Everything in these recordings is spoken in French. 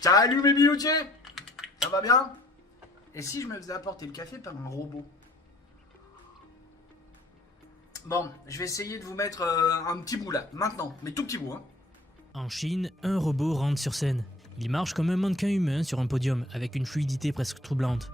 Salut mes bijoutiers. Ça va bien? Et si je me faisais apporter le café par un robot? Bon, je vais essayer de vous mettre un petit bout là, maintenant, mais tout petit bout, hein. En Chine, un robot rentre sur scène. Il marche comme un mannequin humain sur un podium, avec une fluidité presque troublante.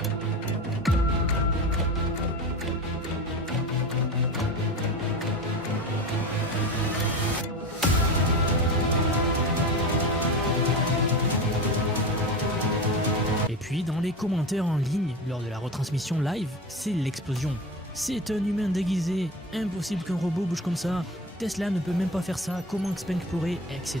Et puis, dans les commentaires en ligne, lors de la retransmission live, c'est l'explosion. C'est un humain déguisé, impossible qu'un robot bouge comme ça, Tesla ne peut même pas faire ça, comment Xpeng pourrait, etc.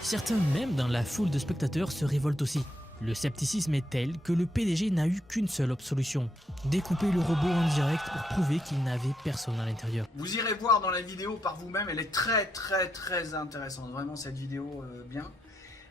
Certains même dans la foule de spectateurs se révoltent aussi. Le scepticisme est tel que le PDG n'a eu qu'une seule solution, découper le robot en direct pour prouver qu'il n'avait personne à l'intérieur. Vous irez voir dans la vidéo par vous-même, elle est très intéressante, vraiment cette vidéo bien.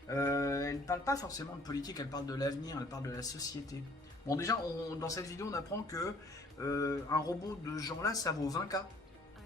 Elle ne parle pas forcément de politique, elle parle de l'avenir, elle parle de la société. Bon déjà, dans cette vidéo on apprend que un robot de ce genre là, ça vaut 20K.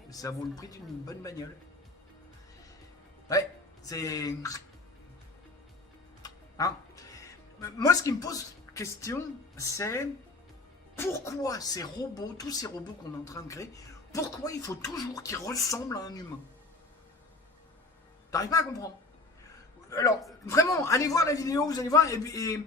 Ça vaut le prix d'une bonne bagnole. Ouais, c'est... Hein? Moi ce qui me pose question, c'est pourquoi ces robots, tous ces robots qu'on est en train de créer, pourquoi il faut toujours qu'ils ressemblent à un humain? T'arrives pas à comprendre? Alors, vraiment, allez voir la vidéo, vous allez voir, et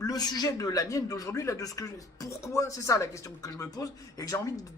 le sujet de la mienne d'aujourd'hui, là, de ce que pourquoi, c'est ça la question que je me pose, et que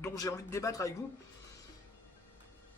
dont j'ai envie de débattre avec vous.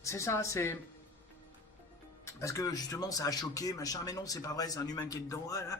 C'est ça, c'est... Parce que, justement, ça a choqué, machin, mais non, c'est pas vrai, c'est un humain qui est dedans, ah, là.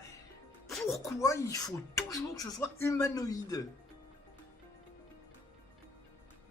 Pourquoi il faut toujours que ce soit humanoïde?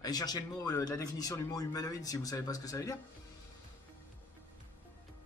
Allez chercher le mot, la définition du mot humanoïde, si vous savez pas ce que ça veut dire.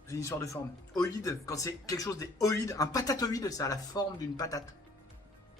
C'est une histoire de forme. Oïde, quand c'est quelque chose des oïdes, un patatoïde, ça a la forme d'une patate.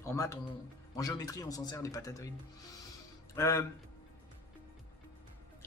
En maths, en géométrie, on s'en sert des patatoïdes.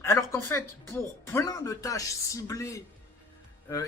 Alors qu'en fait, pour plein de tâches ciblées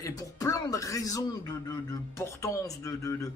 et pour plein de raisons de portance, de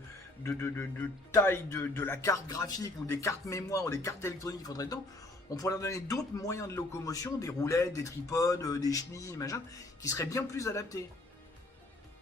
taille de la carte graphique ou des cartes mémoire ou des cartes électroniques qu'il faudrait dedans, on pourrait leur donner d'autres moyens de locomotion, des roulettes, des tripodes, des chenilles, machin, qui seraient bien plus adaptés.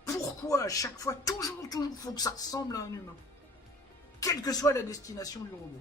Pourquoi à chaque fois, toujours, faut que ça ressemble à un humain? Quelle que soit la destination du robot.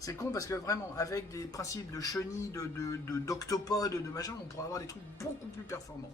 C'est con parce que vraiment, avec des principes de chenilles, d'octopodes, de machin, on pourrait avoir des trucs beaucoup plus performants.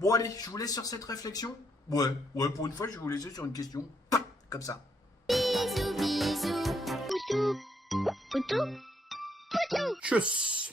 Bon allez, je vous laisse sur cette réflexion. Ouais, pour une fois, je vais vous laisser sur une question. Comme ça. Bisous, bisous. Poutou. Poutou. Poutou. Tchuss.